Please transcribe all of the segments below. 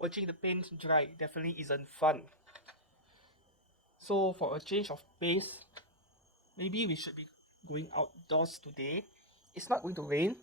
watching the paint dry definitely isn't fun. So for a change of pace, maybe we should be going outdoors today. It's not going to rain,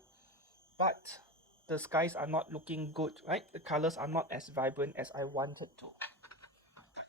but the skies are not looking good, right? The colors are not as vibrant as I wanted to.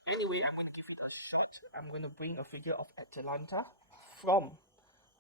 Anyway, I'm going to give it a shot. I'm going to bring a figure of Atalanta from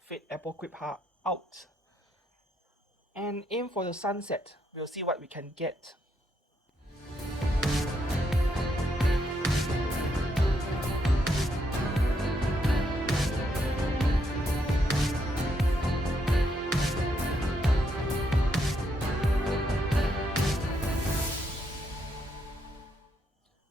Fate Apocrypha out and aim for the sunset. We'll see what we can get.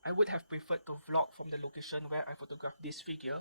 I would have preferred to vlog from the location where I photographed this figure,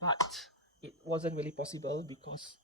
but it wasn't really possible because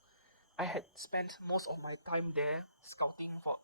I had spent most of my time there scouting for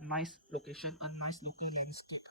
a nice location, a nice local landscape,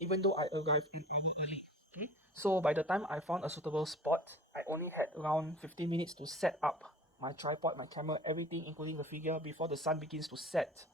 even though I arrived an hour early. Okay, so by the time I found a suitable spot, I only had around 15 minutes to set up my tripod, my camera, everything, including the figure, before the sun begins to set.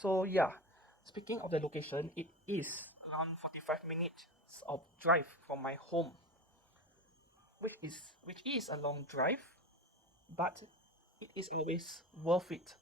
So yeah, speaking of the location, it is around 45 minutes of drive from my home, which is a long drive, but it is always worth it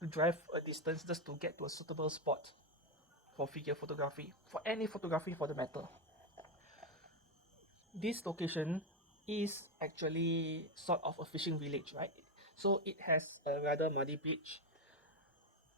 to drive a distance just to get to a suitable spot for figure photography, for any photography for the matter. This location is actually sort of a fishing village, right? So it has a rather muddy beach.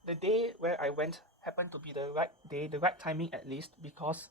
The day where I went happened to be the right day, the right timing at least, because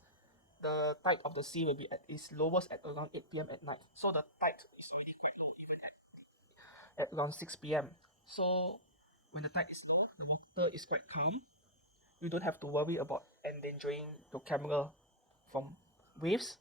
the tide of the sea will be at its lowest at around 8 p.m. at night. So the tide is already quite low even at around 6 p.m. So when the tide is low, the water is quite calm. You don't have to worry about endangering your camera from waves,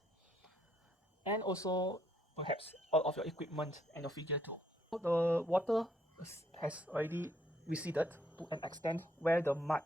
and also perhaps all of your equipment and your figure too. So the water has already receded to an extent where the mud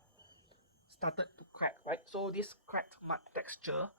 started to crack, right? So this cracked mud texture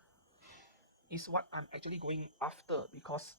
is what I'm actually going after, because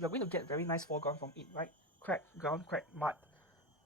you're going to get very nice foreground from it, right? Cracked ground, cracked mud.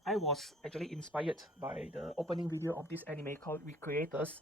I was actually inspired by the opening video of this anime called Recreators,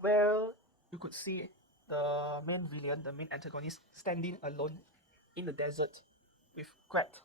where you could see the main villain, the main antagonist, standing alone in the desert with cracked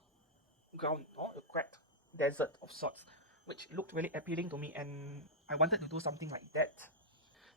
ground, or a cracked desert of sorts, which looked really appealing to me, and I wanted to do something like that.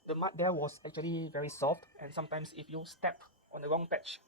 The mud there was actually very soft, and sometimes if you step on the wrong patch,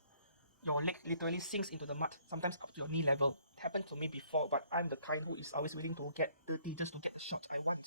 your leg literally sinks into the mud, sometimes up to your knee level. It happened to me before, but I'm the kind who is always willing to get dirty just to get the shot I want.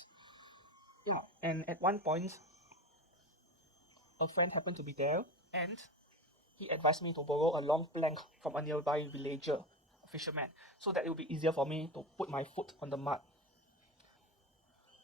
Yeah, and at one point, a friend happened to be there, and he advised me to borrow a long plank from a nearby villager, a fisherman, so that it would be easier for me to put my foot on the mud.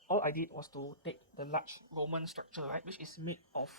All I did was to take the large Roman structure, right, which is made of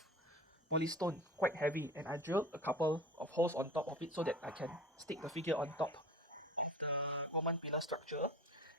polystone, quite heavy, and I drilled a couple of holes on top of it so that I can stick the figure on top of the Roman pillar structure,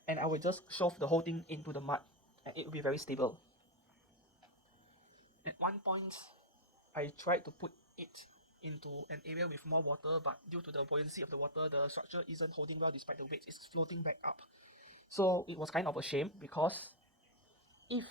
and I will just shove the whole thing into the mud, and it will be very stable. At one point, I tried to put it into an area with more water, but due to the buoyancy of the water, the structure isn't holding well despite the weight, it's floating back up. So it was kind of a shame, because if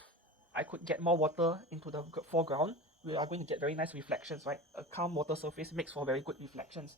I could get more water into the foreground, we are going to get very nice reflections, right? A calm water surface makes for very good reflections.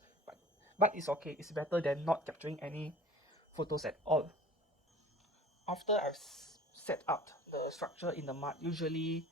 But it's okay, it's better than not capturing any photos at all. After I've set up the structure in the mud, usually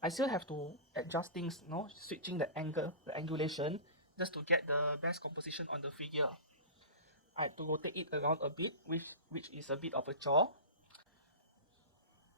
I still have to adjust things, switching the angle, the angulation, just to get the best composition on the figure. I had to rotate it around a bit, which is a bit of a chore.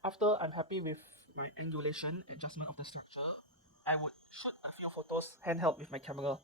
After I'm happy with my angulation adjustment of the structure, I would shoot a few photos handheld with my camera,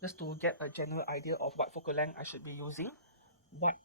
just to get a general idea of what focal length I should be using, what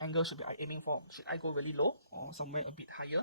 angle should be I aiming for. Should I go really low or somewhere a bit higher?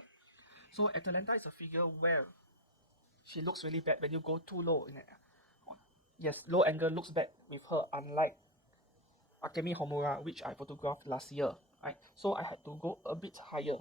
So Atalanta is a figure where she looks really bad when you go too low in it. Yes, low angle looks bad with her, unlike Akemi Homura, which I photographed last year. Right? So I had to go a bit higher,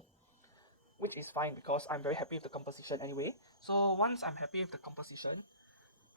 which is fine because I'm very happy with the composition anyway. So once I'm happy with the composition,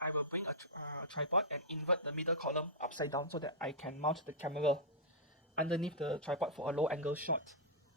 I will bring a tripod and invert the middle column upside down so that I can mount the camera underneath the tripod for a low angle shot.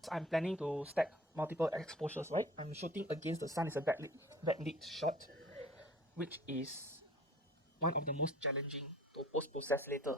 I'm planning to stack multiple exposures, right? I'm shooting against the sun is a backlit shot, which is one of the most challenging to post-process later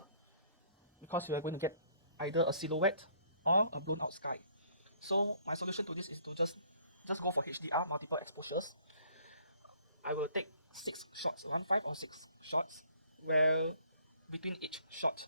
because you are going to get either a silhouette or a blown out sky. So my solution to this is to just go for HDR, multiple exposures. I will take 6 shots, 5 or 6 shots, where between each shot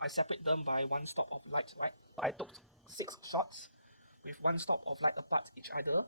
I separate them by one stop of light, right? I took 6 shots with one stop of light apart each other,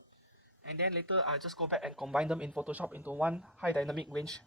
and then later I'll just go back and combine them in Photoshop into one high dynamic range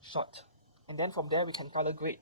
shot, and then from there we can color grade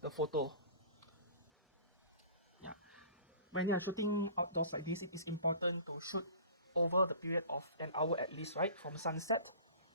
the photo. Yeah. When you're shooting outdoors like this, it is important to shoot over the period of an hour at least, right? From sunset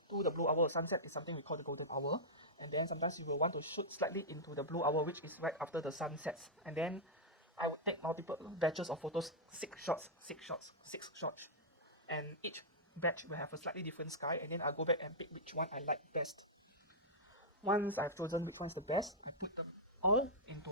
to the blue hour. Sunset is something we call the golden hour, and then sometimes you will want to shoot slightly into the blue hour, which is right after the sun sets. And then I would take multiple batches of photos, 6 shots, 6 shots, 6 shots, and each batch will have a slightly different sky, and then I'll go back and pick which one I like best. Once I've chosen which one is the best, I put them all into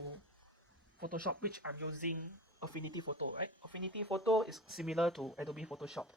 Photoshop, which I'm using Affinity Photo, right? Affinity Photo is similar to Adobe Photoshop.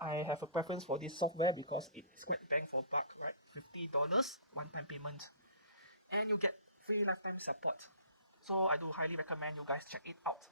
I have a preference for this software because it is quite bang for buck, right? $50 one-time payment, and you get free lifetime support. So I do highly recommend you guys check it out.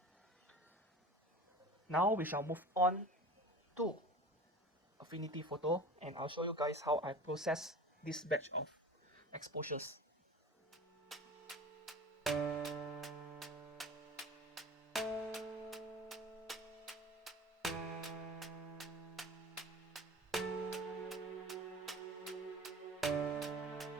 Now we shall move on to Affinity Photo, and I'll show you guys how I process this batch of exposures.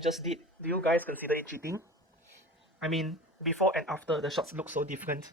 just did, do you guys consider it cheating? I mean, before and after, the shots look so different.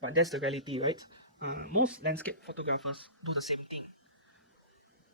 But that's the reality, right? Most landscape photographers do the same thing.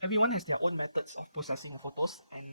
Everyone has their own methods of processing photos, and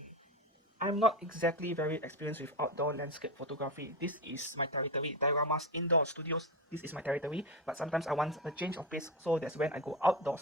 I'm not exactly very experienced with outdoor landscape photography. This is my territory. Dioramas indoor studios, this is my territory. But sometimes I want a change of pace, so that's when I go outdoors.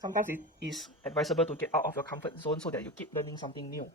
Sometimes it is advisable to get out of your comfort zone so that you keep learning something new.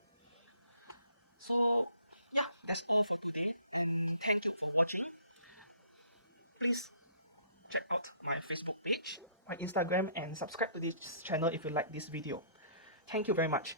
So, yeah, that's all for today. Thank you for watching. Please check out my Facebook page, my Instagram, and subscribe to this channel if you like this video. Thank you very much.